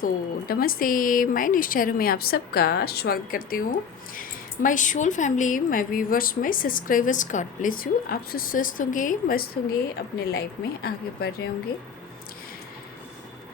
दोस्तों, नमस्ते। मैं निश्चारू में आप सबका स्वागत करती हूँ। My soul family, my viewers, my subscribers, God bless you. आप सब स्वस्थ होंगे, मस्त होंगे, अपने लाइफ में आगे बढ़ रहे होंगे।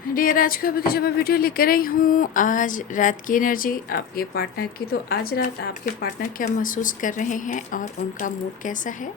डियर, आज का अभी जब मैं वीडियो लेकर आई हूँ, आज रात की एनर्जी आपके पार्टनर की। तो आज रात आपके पार्टनर क्या महसूस कर रहे हैं और उनका मूड कैसा है,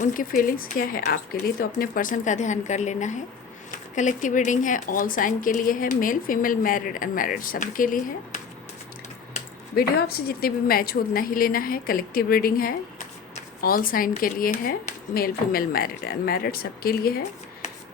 उनकी फीलिंग्स क्या है आपके लिए, तो अपने पर्सन का ध्यान कर लेना है। कलेक्टिव रीडिंग है, ऑल साइन के लिए है, मेल फीमेल मैरिड अनमैरिड सब के लिए है। वीडियो आपसे जितने भी मैच हो उतना ही लेना है। कलेक्टिव रीडिंग है, ऑल साइन के लिए है, मेल फीमेल मैरिड अनमैरिड सब के लिए है।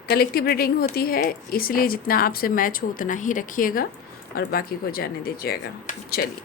कलेक्टिव रीडिंग होती है, इसलिए जितना आपसे मैच हो उतना ही रखिएगा और बाकी को जाने दीजिएगा। चलिए,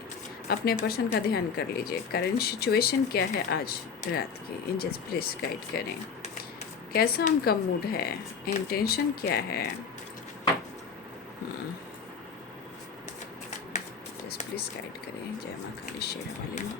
अपने पर्सन का ध्यान कर लीजिए। करंट सिचुएशन क्या है आज रात की, एंजल्स प्लीज गाइड करें। कैसा उनका मूड है, इंटेंशन क्या है। जस्ट प्लीज गाइड करें। जय माँ काली शेरा वाली माँ,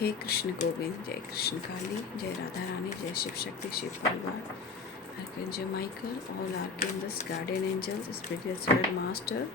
हे कृष्ण गोविंद, जय कृष्ण काली, जय राधा रानी, जय शिव शक्ति, शिव परिवार, archangel Michael, all archangels, guardian angels, spiritual master,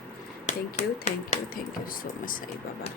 thank you, thank you, thank you so much Sai Baba.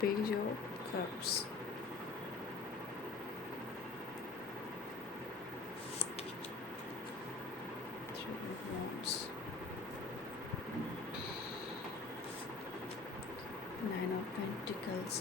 Page of cups, Nine of Pentacles,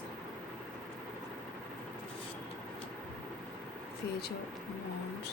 Page of Wands,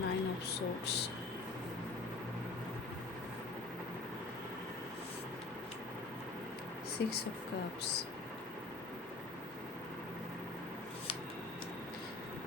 Nine of Swords, Six of Cups,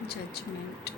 Judgment,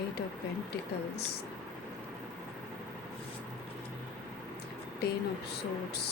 Eight of Pentacles, Ten of Swords,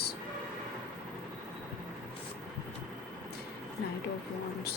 Knight of Wands,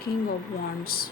King of Wands,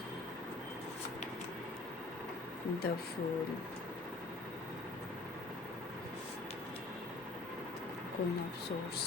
the Fool, Queen of Swords,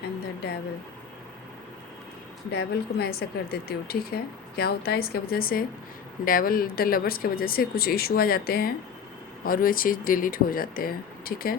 and the devil. Devil को मैं ऐसा कर देती हूँ, ठीक है। क्या होता है इसके वजह से, डेविल द लवर्स के वजह से कुछ इशू आ जाते हैं और वो चीज़ डिलीट हो जाते हैं, ठीक है।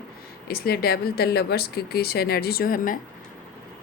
इसलिए डेविल द लवर्स की एनर्जी जो है मैं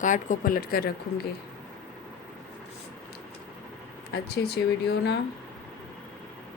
कार्ड को पलट कर रखूँगी। अच्छी अच्छी वीडियो ना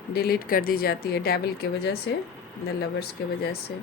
डिलीट कर दी जाती है डेविल की वजह से, द लवर्स की वजह से,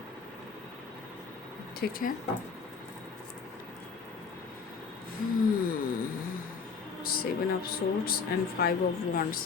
ठीक है। Seven of Swords and Five of Wands,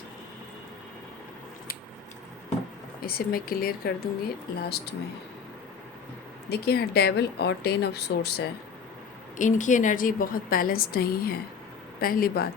इसे मैं क्लियर कर दूंगी लास्ट में। देखिए यहाँ डेविल और टेन ऑफ सोर्स है, इनकी एनर्जी बहुत बैलेंस नहीं है, पहली बात।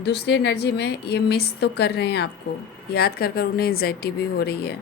दूसरी एनर्जी में ये मिस तो कर रहे हैं, आपको याद कर कर उन्हें एंजाइटी भी हो रही है,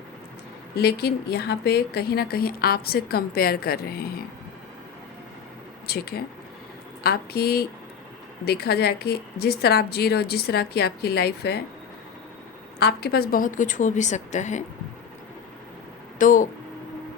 लेकिन यहाँ पे कहीं ना कहीं आपसे कंपेयर कर रहे हैं, ठीक है। आपकी देखा जाए कि जिस तरह आप जी रहे हो, जिस तरह की आपकी लाइफ है, आपके पास बहुत कुछ हो भी सकता है। तो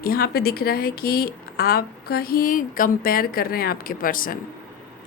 यहाँ पे दिख रहा है कि आपका ही कंपेयर कर रहे हैं, आपके पर्सन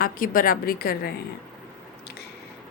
आपकी बराबरी कर रहे हैं,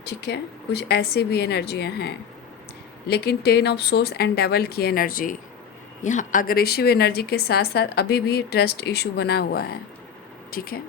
ठीक है। कुछ ऐसे भी एनर्जियाँ हैं, लेकिन ten of source and devil की एनर्जी यहाँ अग्रेसिव एनर्जी के साथ साथ अभी भी ट्रस्ट इशू बना हुआ है, ठीक है।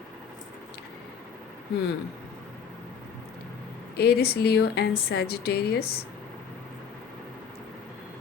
Aries, Leo and Sagittarius,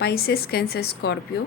Pisces, Cancer, Scorpio,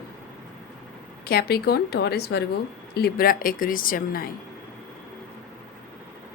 Capricorn, Taurus, Virgo, Libra, Aquarius, Gemini,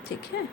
ठीक है।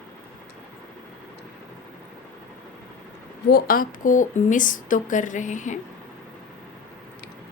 वो आपको मिस तो कर रहे हैं,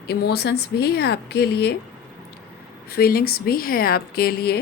इमोशंस भी है आपके लिए, फीलिंग्स भी है आपके लिए,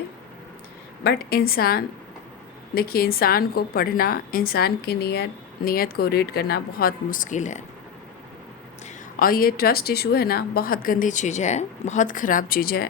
बट इंसान, देखिए इंसान को पढ़ना, इंसान की नीयत को रीड करना बहुत मुश्किल है। और ये ट्रस्ट इशू है ना, बहुत गंदी चीज़ है, बहुत ख़राब चीज़ है,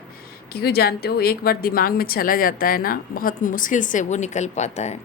क्योंकि जानते हो एक बार दिमाग में चला जाता है ना, बहुत मुश्किल से वो निकल पाता है,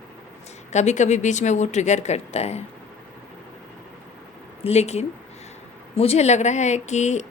कभी कभी बीच में वो ट्रिगर करता है, लेकिन मुझे लग रहा है कि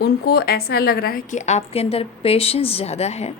उनको ऐसा लग रहा है कि आपके अंदर पेशेंस ज़्यादा है,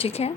ठीक है,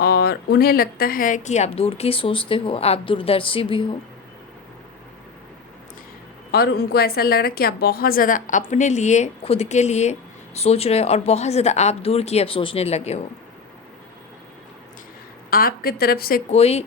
और उन्हें लगता है कि आप दूर की सोचते हो, आप दूरदर्शी भी हो, और उनको ऐसा लग रहा है कि आप बहुत ज़्यादा अपने लिए, खुद के लिए सोच रहे हो और बहुत ज़्यादा आप दूर की अब सोचने लगे हो। आपकी तरफ से कोई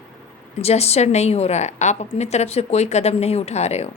जेस्चर नहीं हो रहा है, आप अपनी तरफ से कोई कदम नहीं उठा रहे हो।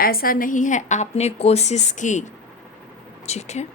ऐसा नहीं है, आपने कोशिश की, ठीक है,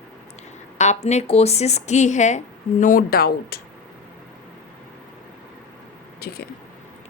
आपने कोशिश की है, नो डाउट, ठीक है,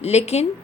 लेकिन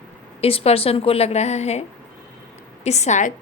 इस पर्सन को लग रहा है कि शायद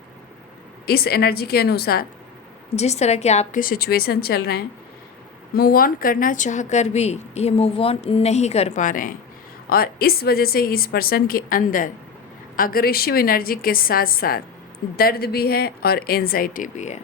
इस एनर्जी के अनुसार जिस तरह के आपके सिचुएशन चल रहे हैं, मूव ऑन करना चाह कर भी ये मूव ऑन नहीं कर पा रहे हैं, और इस वजह से इस पर्सन के अंदर अग्रेसिव एनर्जी के साथ साथ दर्द भी है और एंजाइटी भी है।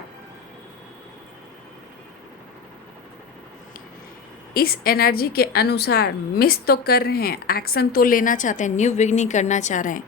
इस एनर्जी के अनुसार मिस तो कर रहे हैं, एक्शन तो लेना चाहते हैं, न्यू बिगनिंग करना चाह रहे हैं,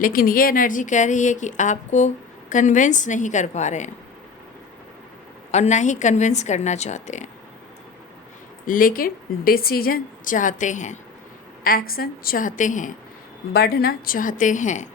लेकिन ये एनर्जी कह रही है कि आपको कन्विंस नहीं कर पा रहे हैं और ना ही कन्विंस करना चाहते हैं, लेकिन डिसीजन चाहते हैं, एक्शन चाहते हैं, बढ़ना चाहते हैं।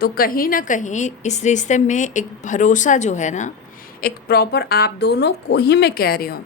तो कहीं ना कहीं इस रिश्ते में एक भरोसा जो है ना, एक प्रॉपर, आप दोनों को ही मैं कह रही हूँ,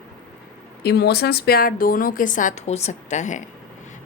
इमोशंस प्यार दोनों के साथ हो सकता है,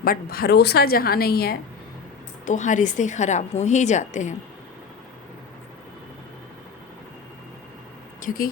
बट भरोसा जहाँ नहीं है तो वहाँ रिश्ते ख़राब हो ही जाते हैं, क्योंकि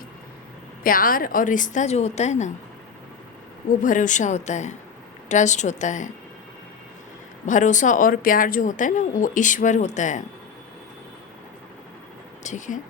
प्यार और रिश्ता जो होता है ना, वो भरोसा होता है, ट्रस्ट होता है। भरोसा और प्यार जो होता है ना, वो ईश्वर होता है, ठीक है।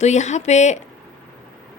तो यहाँ पे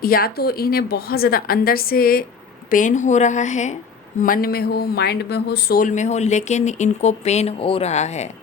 या तो इन्हें बहुत ज़्यादा अंदर से पेन हो रहा है, मन में हो, माइंड में हो, सोल में हो, लेकिन इनको पेन हो रहा है,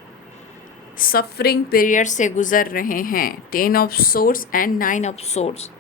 सफरिंग पीरियड से गुज़र रहे हैं। 10 of swords and 9 of swords,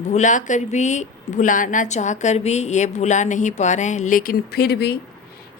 भुला कर भी, भुलाना चाह कर भी ये भुला नहीं पा रहे हैं, लेकिन फिर भी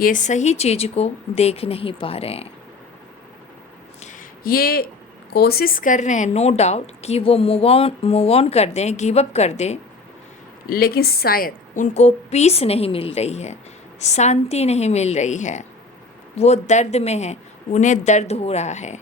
ये सही चीज़ को देख नहीं पा रहे हैं। ये कोशिश कर रहे हैं नो डाउट कि वो मूव ऑन कर दें, गिव अप कर दें, लेकिन शायद उनको पीस नहीं मिल रही है, शांति नहीं मिल रही है, वो दर्द में है, उन्हें दर्द हो रहा है,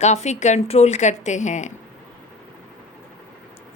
काफ़ी कंट्रोल करते हैं,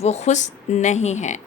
वो खुश नहीं हैं,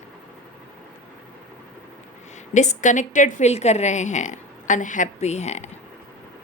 डिस्कनेक्टेड फील कर रहे हैं, अनहैप्पी हैं,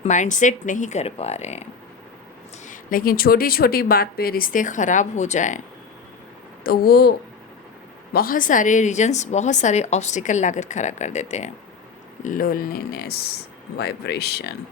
माइंडसेट नहीं कर पा रहे हैं। लेकिन छोटी छोटी बात पे रिश्ते ख़राब हो जाएं तो वो बहुत सारे रीजन्स, बहुत ऑब्स्टिकल ऑब्स्टिकल लाकर खड़ा कर देते हैं। लोनलीनेस, वाइब्रेशन,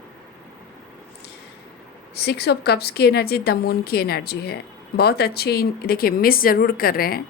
6 ऑफ कप्स की एनर्जी द मून की एनर्जी है, बहुत अच्छी। देखिए, मिस ज़रूर कर रहे हैं,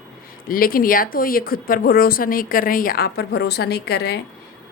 लेकिन या तो ये खुद पर भरोसा नहीं कर रहे हैं या आप पर भरोसा नहीं कर रहे हैं,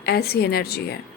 ऐसी एनर्जी है।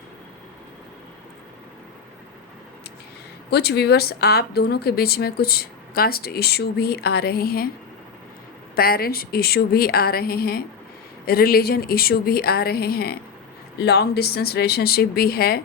कुछ व्यूअर्स, आप दोनों के बीच में कुछ कास्ट इशू भी आ रहे हैं, पेरेंट्स इशू भी आ रहे हैं, रिलीजन इशू भी आ रहे हैं, लॉन्ग डिस्टेंस रिलेशनशिप भी है,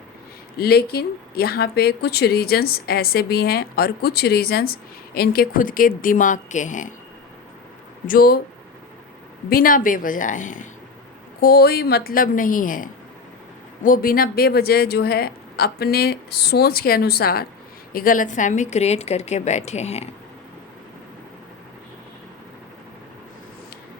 लेकिन यहाँ पे कुछ रीजन्स ऐसे भी हैं और कुछ रीजन्स इनके खुद के दिमाग के हैं जो बिना बेवजह हैं, कोई मतलब नहीं है, वो बिना बेवजह जो है अपने सोच के अनुसार ये गलतफहमी क्रिएट करके बैठे हैं।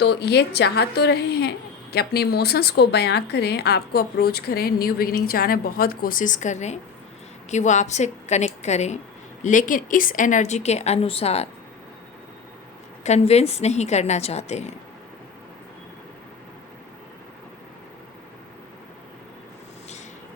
तो ये चाह तो रहे हैं कि अपने इमोशंस को बयां करें, आपको अप्रोच करें, न्यू बिगिनिंग चाह रहे हैं, बहुत कोशिश कर रहे हैं कि वो आपसे कनेक्ट करें, लेकिन इस एनर्जी के अनुसार कन्विंस नहीं करना चाहते हैं।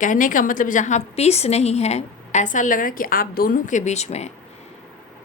कहने का मतलब जहाँ पीस नहीं है, ऐसा लग रहा है कि आप दोनों के बीच में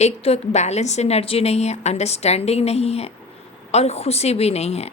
एक तो एक बैलेंस एनर्जी नहीं है, अंडरस्टैंडिंग नहीं है और खुशी भी नहीं है।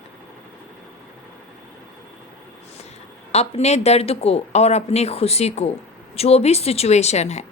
अपने दर्द को और अपनी खुशी को, जो भी सिचुएशन है,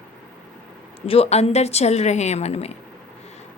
जो अंदर चल रहे हैं मन में,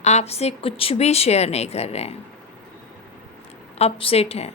आपसे कुछ भी शेयर नहीं कर रहे हैं, अपसेट हैं,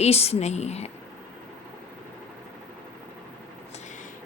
पीस नहीं है।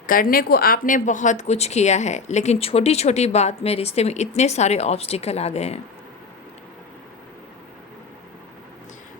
करने को आपने बहुत कुछ किया है, लेकिन छोटी छोटी बात में रिश्ते में इतने सारे ऑब्स्टिकल आ गए हैं,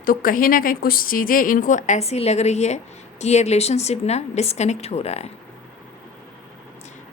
तो कहीं ना कहीं कुछ चीज़ें इनको ऐसी लग रही है कि ये रिलेशनशिप ना डिस्कनेक्ट हो रहा है,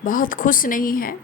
बहुत खुश नहीं है।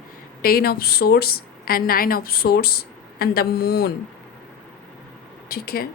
10 of swords and 9 of swords and the moon, ठीक है,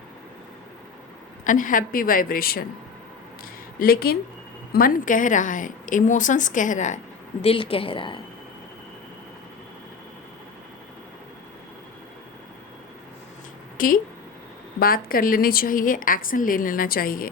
अनहैप्पी वाइब्रेशन। लेकिन मन कह रहा है, इमोशंस कह रहा है, दिल कह रहा है कि बात कर लेनी चाहिए, एक्शन ले लेना चाहिए।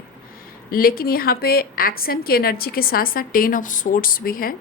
लेकिन यहाँ पे एक्शन की एनर्जी के साथ साथ 10 ऑफ सोर्ड्स भी है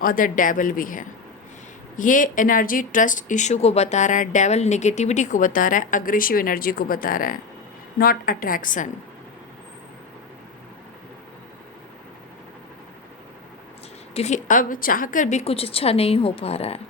और द डेविल भी है। ये एनर्जी ट्रस्ट इशू को बता रहा है, डेविल नेगेटिविटी को बता रहा है, अग्रेसिव एनर्जी को बता रहा है, नॉट अट्रैक्शन। क्योंकि अब चाहकर भी कुछ अच्छा नहीं हो पा रहा है।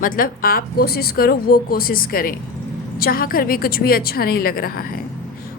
मतलब आप कोशिश करो, वो कोशिश करें, चाहकर भी कुछ भी अच्छा नहीं लग रहा है।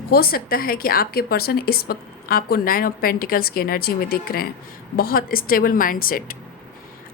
हो सकता है कि आपके पर्सन इस वक्त आपको 9 ऑफ पेंटिकल्स की एनर्जी में दिख रहे हैं, बहुत स्टेबल माइंडसेट।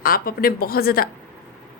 आप अपने बहुत ज़्यादा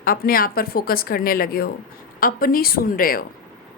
अपने आप पर फोकस करने लगे हो, अपनी सुन रहे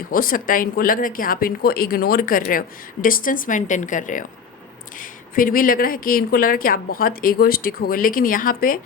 हो सकता है इनको लग रहा है कि आप इनको इग्नोर कर रहे हो, डिस्टेंस मेंटेन कर रहे हो। फिर भी लग रहा है कि इनको लग रहा है कि आप बहुत ईगोइस्टिक हो गए, लेकिन यहाँ पे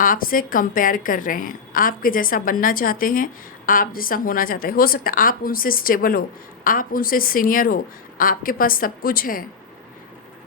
आपसे कंपेयर कर रहे हैं, आपके जैसा बनना चाहते हैं, आप जैसा होना चाहते हैं। हो सकता है आप उनसे स्टेबल हो, आप उनसे सीनियर हो, आपके पास सब कुछ है,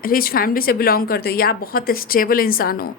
रिच फैमिली से बिलोंग करते हो, या आप बहुत स्टेबल इंसान हो,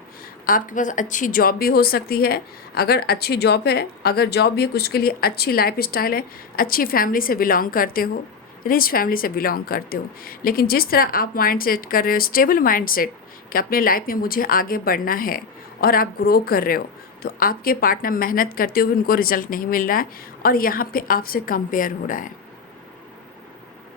आपके पास अच्छी जॉब भी हो सकती है। अगर अच्छी जॉब है, अगर जॉब भी है, कुछ के लिए अच्छी लाइफ स्टाइल है, अच्छी फैमिली से बिलोंग करते हो, रिच फैमिली से बिलोंग करते हो। लेकिन जिस तरह आप माइंड सेट कर रहे हो, स्टेबल माइंड सेट कि अपने लाइफ में मुझे आगे बढ़ना है, और आप ग्रो कर रहे हो, तो आपके पार्टनर मेहनत करते हुए उनको रिजल्ट नहीं मिल रहा है, और यहाँ पे आपसे कंपेयर हो रहा है,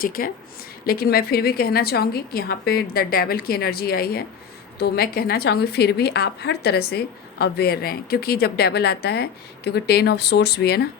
ठीक है। लेकिन मैं फिर भी कहना चाहूँगी कि यहाँ पे द डेविल की एनर्जी आई है, तो मैं कहना चाहूँगी फिर भी आप हर तरह से अवेयर रहें। क्योंकि जब डेविल आता है, क्योंकि 10 ऑफ सोर्ड्स भी है ना,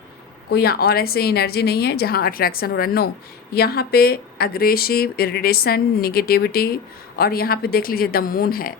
कोई यहाँ और ऐसे एनर्जी नहीं है जहाँ अट्रैक्शन हो रहा है, नो। यहाँ पे अग्रेसिव, इरिटेशन, निगेटिविटी, और यहाँ पे देख लीजिए द मून है,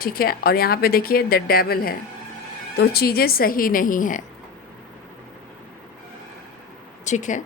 ठीक है, और यहाँ पे देखिए द डेविल है। तो चीज़ें सही नहीं है, ठीक है।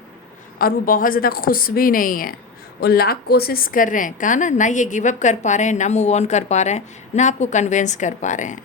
और वो बहुत ज़्यादा खुश भी नहीं है, वो लाख कोशिश कर रहे हैं, कहा ना ये गिव अप कर पा रहे हैं, ना मूव ऑन कर पा रहे हैं, ना आपको कन्विंस कर पा रहे हैं,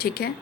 ठीक है।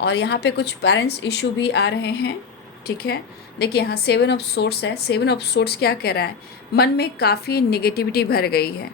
और यहाँ पे कुछ पेरेंट्स इशू भी आ रहे हैं, ठीक है। देखिए यहाँ 7 ऑफ सोर्ड्स है। 7 ऑफ सोर्ड्स क्या कह रहा है, मन में काफ़ी नेगेटिविटी भर गई है।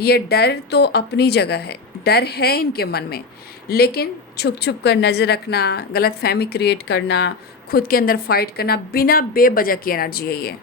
ये डर तो अपनी जगह है, डर है इनके मन में, लेकिन छुप छुप कर नज़र रखना, गलत फहमी क्रिएट करना, खुद के अंदर फाइट करना, बिना बेवजह की एनर्जी है ये,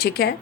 ठीक है।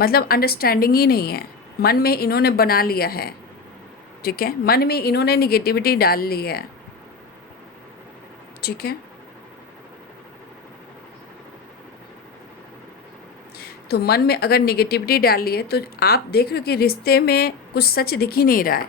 मतलब अंडरस्टैंडिंग ही नहीं है, मन में इन्होंने बना लिया है, ठीक है, मन में इन्होंने निगेटिविटी डाल ली है, ठीक है। तो मन में अगर निगेटिविटी डाल ली है, तो आप देख रहे हो कि रिश्ते में कुछ सच दिख ही नहीं रहा है।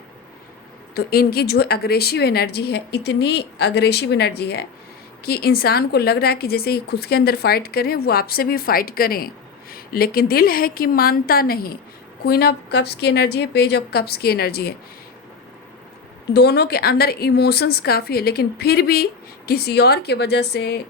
तो इनकी जो अग्रेसिव एनर्जी है, इतनी अग्रेसिव एनर्जी है कि इंसान को लग रहा है कि जैसे ही खुद के अंदर फाइट करें, वो आपसे भी फाइट करें, लेकिन दिल है कि मानता नहीं। क्वीन ऑफ कप्स की एनर्जी है, पेज ऑफ कप्स की एनर्जी है। दोनों के अंदर इमोशंस काफ़ी है, लेकिन फिर भी किसी और की वजह से,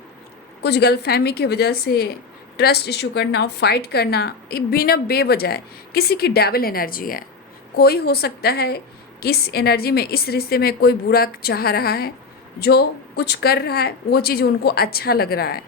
कुछ गलतफहमी की वजह से ट्रस्ट इशू करना और फाइट करना, ये बिना बेवजह किसी की डेविल एनर्जी है। कोई हो सकता है कि इस एनर्जी में, इस रिश्ते में कोई बुरा चाह रहा है, जो कुछ कर रहा है वो चीज़ उनको अच्छा लग रहा है,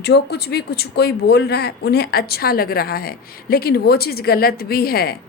जो कुछ भी कुछ कोई बोल रहा है उन्हें अच्छा लग रहा है, लेकिन वो चीज़ गलत भी है,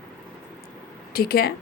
ठीक है।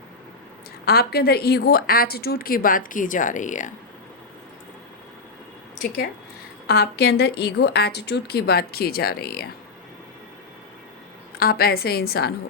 आपके अंदर ईगो एटीट्यूड की बात की जा रही है, ठीक है, आपके अंदर ईगो एटीट्यूड की बात की जा रही है। आप ऐसे इंसान हो।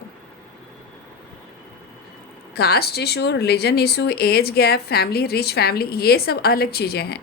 Caste issue, religion issue, age gap, family, rich family, ये सब अलग चीज़ें हैं,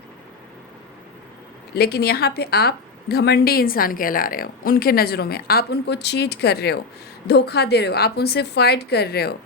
लेकिन यहाँ पे आप घमंडी इंसान कहला रहे हो उनके नज़रों में। आप उनको चीट कर रहे हो, धोखा दे रहे हो, आप उनसे फाइट कर रहे हो,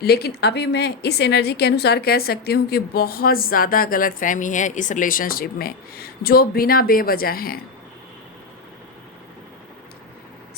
लेकिन अभी मैं इस एनर्जी के अनुसार कह सकती हूँ कि बहुत ज़्यादा गलतफहमी है इस रिलेशनशिप में, जो बिना बेवजह हैं।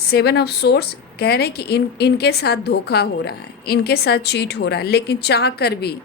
7 ऑफ सोर्स कह रहे हैं कि इनके साथ धोखा हो रहा है, इनके साथ चीट हो रहा है, लेकिन चाह कर भी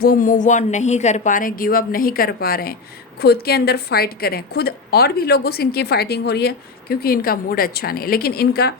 वो मूव ऑन नहीं कर पा रहे हैं, गिव अप नहीं कर पा रहे हैं, खुद के अंदर फाइट करें खुद। और भी लोगों से इनकी फाइटिंग हो रही है क्योंकि इनका मूड अच्छा नहीं, लेकिन इनका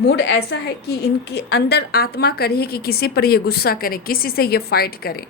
मूड ऐसा है कि इनके अंदर आत्मा कर रही है कि किसी पर ये गुस्सा करें, किसी से ये फाइट करें।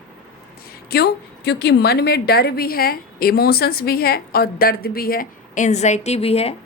क्यों? क्योंकि मन में डर भी है, इमोशंस भी है और दर्द भी है, एंजाइटी भी है।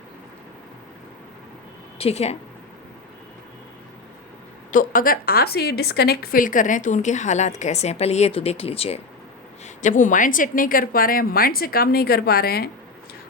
ठीक है, तो अगर आपसे ये डिस्कनेक्ट फील कर रहे हैं तो उनके हालात कैसे हैं पहले ये तो देख लीजिए। जब वो माइंड सेट नहीं कर पा रहे हैं, माइंड से काम नहीं कर पा रहे हैं,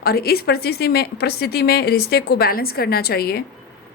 और इस परिस्थिति में रिश्ते को बैलेंस करना चाहिए,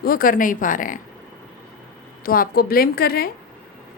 वो कर नहीं पा रहे हैं, तो आपको ब्लेम कर रहे हैं।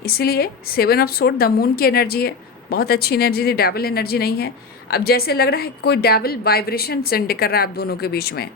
इसलिए 7 ऑफ सोर्ड द मून की एनर्जी है, बहुत अच्छी एनर्जी थी, डेविल एनर्जी नहीं है। अब जैसे लग रहा है कोई डेविल वाइब्रेशन सेंड कर रहा है आप दोनों के बीच में,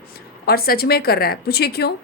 और सच में कर रहा है। पूछिए क्यों?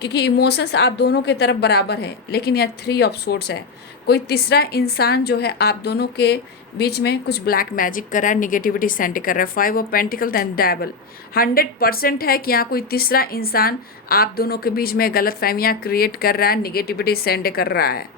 क्योंकि इमोशंस आप दोनों के तरफ बराबर है, लेकिन यहाँ 3 ऑफ सोर्ड्स है। कोई तीसरा इंसान जो है आप दोनों के बीच में कुछ ब्लैक मैजिक कर रहा है, निगेटिविटी सेंड कर रहा है। 5 ऑफ पेंटिकल एंड डेविल 100% है कि यहाँ कोई तीसरा इंसान आप दोनों के बीच में गलत फहमियाँ क्रिएट कर रहा है, निगेटिविटी सेंड कर रहा है।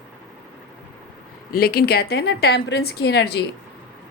लेकिन कहते हैं ना टेम्परेंस की एनर्जी,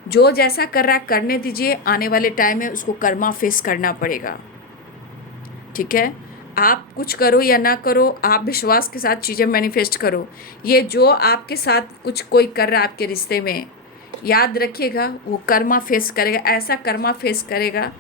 जो जैसा कर रहा है करने दीजिए, आने वाले टाइम में उसको कर्मा फेस करना पड़ेगा। ठीक है, आप कुछ करो या ना करो, आप विश्वास के साथ चीज़ें मैनिफेस्ट करो। ये जो आपके साथ कुछ कोई कर रहा है आपके रिश्ते में, याद रखिएगा वो कर्मा फेस करेगा, ऐसा कर्मा फेस करेगा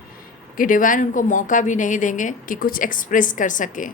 कि डिवाइन उनको मौका भी नहीं देंगे कि कुछ एक्सप्रेस कर सके।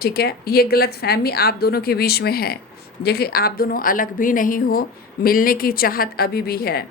ठीक है, ये गलत फहमी आप दोनों के बीच में है। देखिए आप दोनों अलग भी नहीं हो, मिलने की चाहत अभी भी है।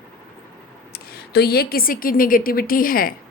तो ये किसी की नेगेटिविटी है,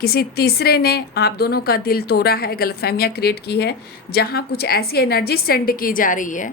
किसी तीसरे ने आप दोनों का दिल तोड़ा है, गलतफहमियाँ क्रिएट की है, जहाँ कुछ ऐसी एनर्जी सेंड की जा रही है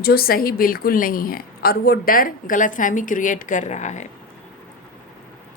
जो सही बिल्कुल नहीं है, और वो डर गलतफहमी क्रिएट कर रहा है।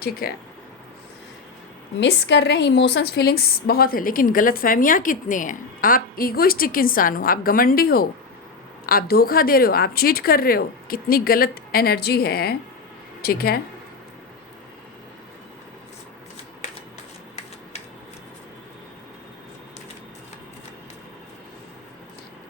ठीक है, मिस कर रहे हैं, इमोशंस फीलिंग्स बहुत है, लेकिन गलतफहमियाँ कितने हैं। आप ईगोइस्टिक इंसान हो, आप घमंडी हो, आप धोखा दे रहे हो, आप चीट कर रहे हो, कितनी गलत एनर्जी है। ठीक है,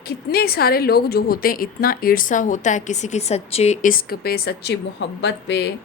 कितने सारे लोग जो होते हैं, इतना ईर्ष्या होता है किसी की सच्चे इश्क पे, सच्ची मोहब्बत पे।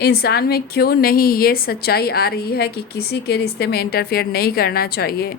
इंसान में क्यों नहीं ये सच्चाई आ रही है कि किसी के रिश्ते में इंटरफेयर नहीं करना चाहिए,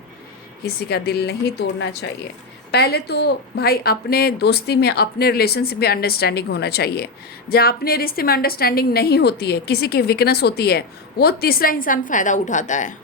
किसी का दिल नहीं तोड़ना चाहिए। पहले तो भाई अपने दोस्ती में, अपने रिलेशनशिप में अंडरस्टैंडिंग होना चाहिए। जहाँ अपने रिश्ते में अंडरस्टैंडिंग नहीं होती है, किसी की वीकनेस होती है, वो तीसरा इंसान फ़ायदा उठाता है।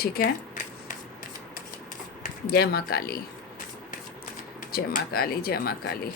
ठीक है, जय माँ काली, जय माँ काली, जय माँ काली,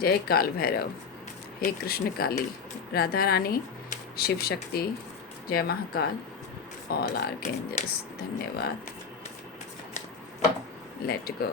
जय काल भैरव, हे कृष्ण काली, राधा रानी, शिव शक्ति, जय महाकाल, ऑल आर्कएंजल्स। धन्यवाद। Let go.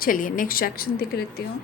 चलिए नेक्स्ट सेक्शन देख लेती हूँ।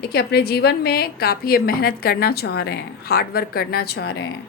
देखिए अपने जीवन में काफ़ी मेहनत करना चाह रहे हैं, हार्ड वर्क करना चाह रहे हैं,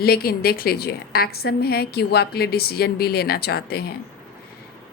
लेकिन देख लीजिए एक्शन में है कि वो आपके लिए डिसीजन भी लेना चाहते हैं।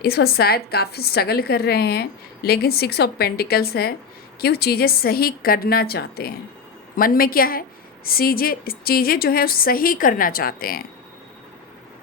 इस वक्त शायद काफ़ी स्ट्रगल कर रहे हैं, लेकिन 6 ऑफ पेंटिकल्स है कि वो चीज़ें सही करना चाहते हैं। मन में क्या है, चीज़ें जो है सही करना चाहते हैं,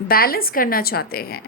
बैलेंस करना चाहते हैं।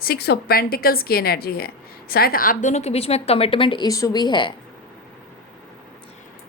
6 ऑफ पेंटिकल्स की एनर्जी है। शायद आप दोनों के बीच में कमिटमेंट इशू भी है,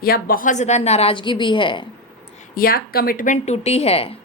या बहुत ज़्यादा नाराज़गी भी है, या कमिटमेंट टूटी है,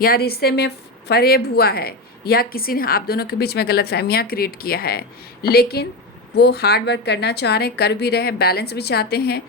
या रिश्ते में फरेब हुआ है, या किसी ने आप दोनों के बीच में गलतफहमियां क्रिएट किया है। लेकिन वो हार्ड वर्क करना चाह रहे हैं, कर भी रहे हैं, बैलेंस भी चाहते हैं।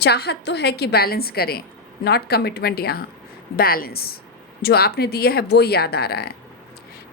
चाहत तो है कि बैलेंस करें, नॉट कमिटमेंट। यहाँ बैलेंस जो आपने दिया है वो याद आ रहा है,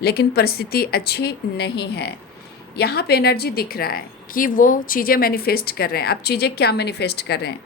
लेकिन परिस्थिति अच्छी नहीं है। यहाँ पे एनर्जी दिख रहा है कि वो चीज़ें मैनिफेस्ट कर रहे हैं। अब चीज़ें क्या मैनिफेस्ट कर रहे हैं,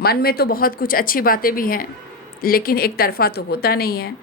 मन में तो बहुत कुछ अच्छी बातें भी हैं, लेकिन एक तरफा तो होता नहीं है।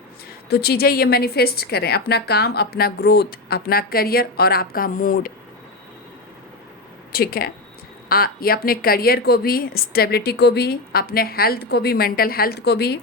तो चीज़ें ये मैनिफेस्ट करें, अपना काम, अपना ग्रोथ, अपना करियर और आपका मूड। ठीक है, ये अपने करियर को भी, स्टेबिलिटी को भी, अपने हेल्थ को भी, मेंटल हेल्थ को भी,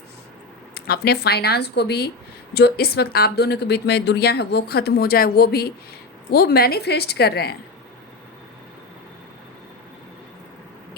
अपने फाइनेंस को भी, जो इस वक्त आप दोनों के बीच में दुनिया है वो ख़त्म हो जाए, वो मैनिफेस्ट कर रहे हैं।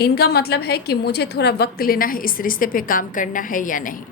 इनका मतलब है कि मुझे थोड़ा वक्त लेना है, इस रिश्ते पे काम करना है या नहीं,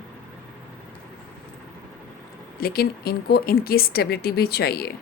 लेकिन इनको इनकी स्टेबिलिटी भी चाहिए।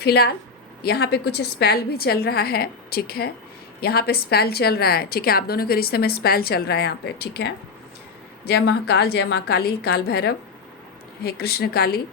फिलहाल यहाँ पे कुछ स्पेल भी चल रहा है, ठीक है, यहाँ पे स्पेल चल रहा है, ठीक है, आप दोनों के रिश्ते में स्पेल चल रहा है यहाँ पे, ठीक है। जय महाकाल, जय माँ काली, काल भैरव, हे कृष्ण काली,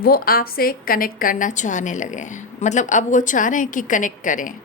वो आपसे कनेक्ट करना चाहने लगे हैं। मतलब अब वो चाह रहे हैं कि कनेक्ट करें,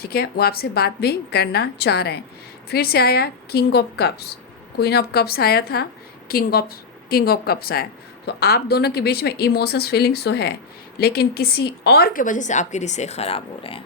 ठीक है, वो आपसे बात भी करना चाह रहे हैं। फिर से आया king of cups, queen of cups आया था, किंग ऑफ कप्स आया। तो आप दोनों के बीच में इमोशंस फीलिंग्स तो है, लेकिन किसी और के वजह से आपके रिश्ते ख़राब हो रहे हैं,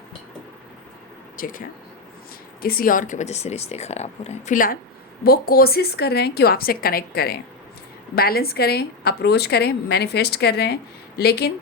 ठीक है, किसी और की वजह से रिश्ते ख़राब हो रहे हैं। फिलहाल वो कोशिश कर रहे हैं कि वो आपसे कनेक्ट करें, बैलेंस करें, अप्रोच करें, मैनिफेस्ट कर रहे हैं, लेकिन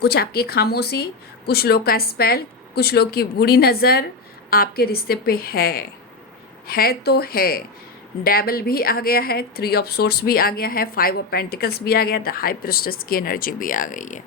कुछ आपकी खामोशी, कुछ लोग का स्पेल, कुछ लोग की बुरी नज़र आपके रिश्ते पे है तो है। डेविल भी आ गया है, 3 ऑफ सोर्ड्स भी आ गया है, 5 ऑफ पेंटिकल्स भी आ गया, द हाई प्रिस्टेस की एनर्जी भी आ गई है।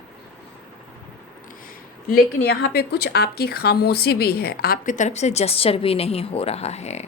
लेकिन यहाँ पे कुछ आपकी खामोशी भी है, आपकी तरफ से जेस्चर भी नहीं हो रहा है,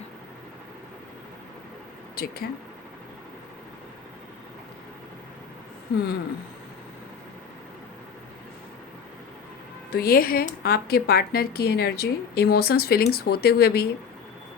ठीक है। तो ये है आपके पार्टनर की एनर्जी। इमोशंस फीलिंग्स होते हुए भी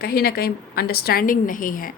कहीं ना कहीं अंडरस्टैंडिंग नहीं है,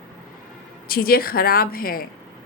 चीज़ें ख़राब है,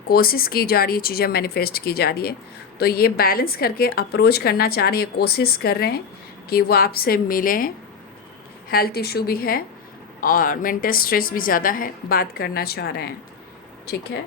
कोशिश की जा रही है, चीज़ें मैनिफेस्ट की जा रही है। तो ये बैलेंस करके अप्रोच करना चाह रही है, कोशिश कर रहे हैं कि वो आपसे मिलें। हेल्थ इशू भी है और मेंटल स्ट्रेस भी ज़्यादा है, बात करना चाह रहे हैं, ठीक है,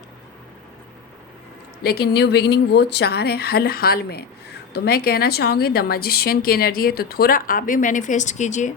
लेकिन न्यू बिगिनिंग वो चाह रहे हैं हर हाल में। तो मैं कहना चाहूँगी द मैजिशियन की एनर्जी है, तो थोड़ा आप भी मैनिफेस्ट कीजिए।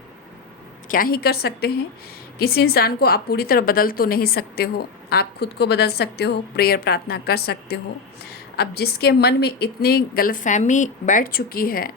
क्या ही कर सकते हैं, किसी इंसान को आप पूरी तरह बदल तो नहीं सकते हो, आप खुद को बदल सकते हो, प्रेयर प्रार्थना कर सकते हो। अब जिसके मन में इतनी गलतफहमी बैठ चुकी है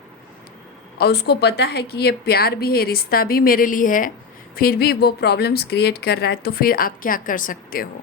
और उसको पता है कि ये प्यार भी है, रिश्ता भी मेरे लिए है, फिर भी वो प्रॉब्लम्स क्रिएट कर रहा है, तो फिर आप क्या कर सकते हो,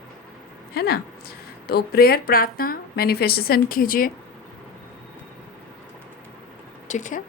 है ना। तो प्रेयर प्रार्थना मैनिफेस्टेशन कीजिए, ठीक है।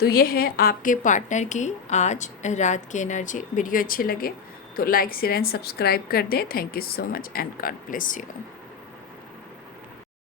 तो ये है आपके पार्टनर की आज रात की एनर्जी। वीडियो अच्छे लगे तो लाइक शेयर एंड सब्सक्राइब कर दें। Thank you so much and God bless you.